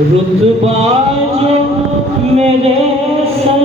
रुतबा जो मेरे सर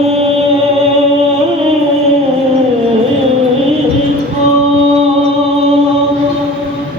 को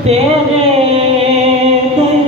तेरे दर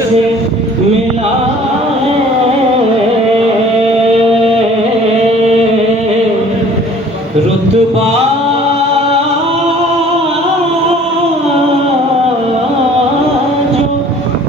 से मिला है। रुतबा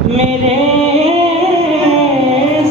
मेरे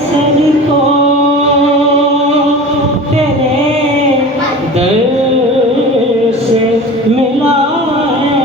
सर को तेरे दर से मिला है।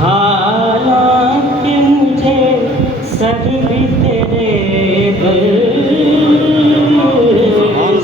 हालांकि मुझे सर भी तेरे दर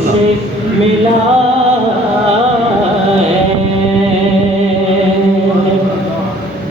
से मिला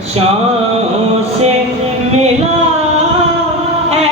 शाम से मिला है।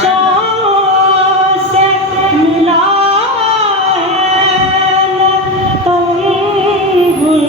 शाम से मिला है। तंबुल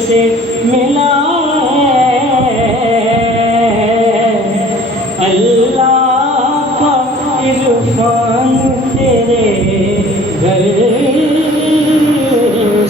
से मिला है। अल्लाह का इरफान तेरे घर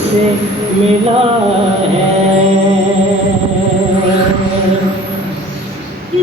से मिला है।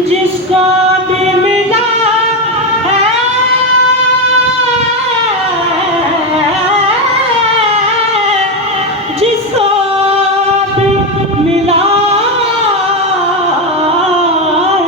जिसका भी मिला है जिसका भी मिला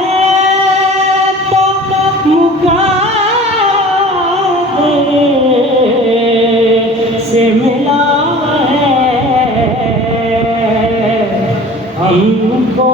है तो मुक़द्दर से मिला है। हमको